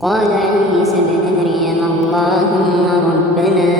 قال عيسى ابن مريم اللهم ربنا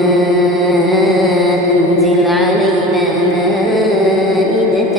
أنزل علينا مائدة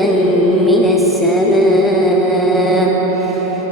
من السماء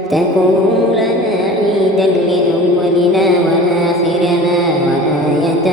تكون لنا عيدا لأولنا وآخرنا وآية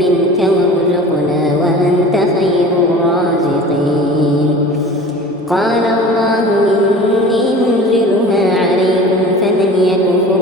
منك وارزقنا وأنت خير الرازقين. قال الله إني منزلها عليكم فمن يكفر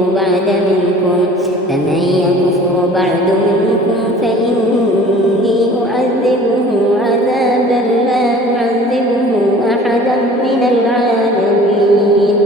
بعد منكم فإني أعذبه عذابا لا أعذبه أحدا من العالمين.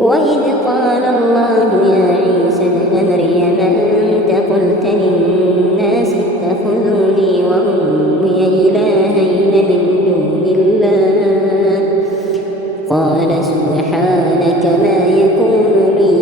وإذ قال الله يا عيسى ابن مريم أنت قلت للناس اتخذوني وأمي إلهين من دون الله قال سبحانك ما يكون لي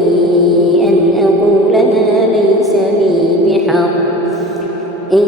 أن أقول ما ليس لي بحق إن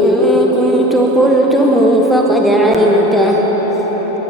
كنت قلته فقد علمته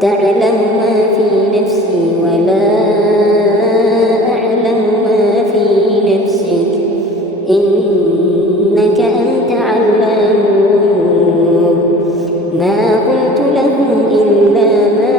تعلم ما في نفسي ولا أعلم ما في نفسك إنك أنت علام الغيوب. ما قلت لهم إلا ما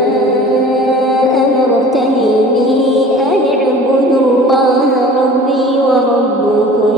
أمرتني به أن اعبدوا الله ربي وربكم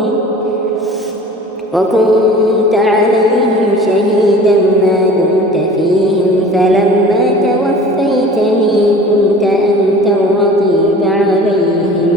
وكنت عليهم شهيدا ما دمت فيهم فلما توفيتني كنت أنت الرقيب عليهم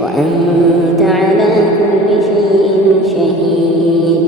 وأنت على كل شيء شهيد.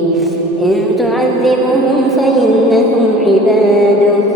إن تعذبهم فإنهم عبادك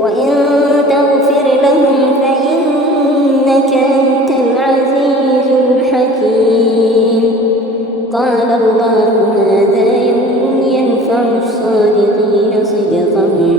وإن تغفر لهم فإنك أنت العزيز الحكيم. قال الله هذا يوم ينفع الصادقين صدقهم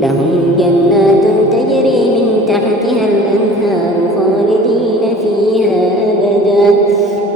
لهم جنات تجري من تحتها الأنهار خالدين فيها أبدا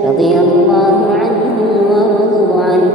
رضي الله عنهم ورضوا عنه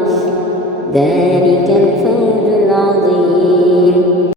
ذلك الفوز العظيم.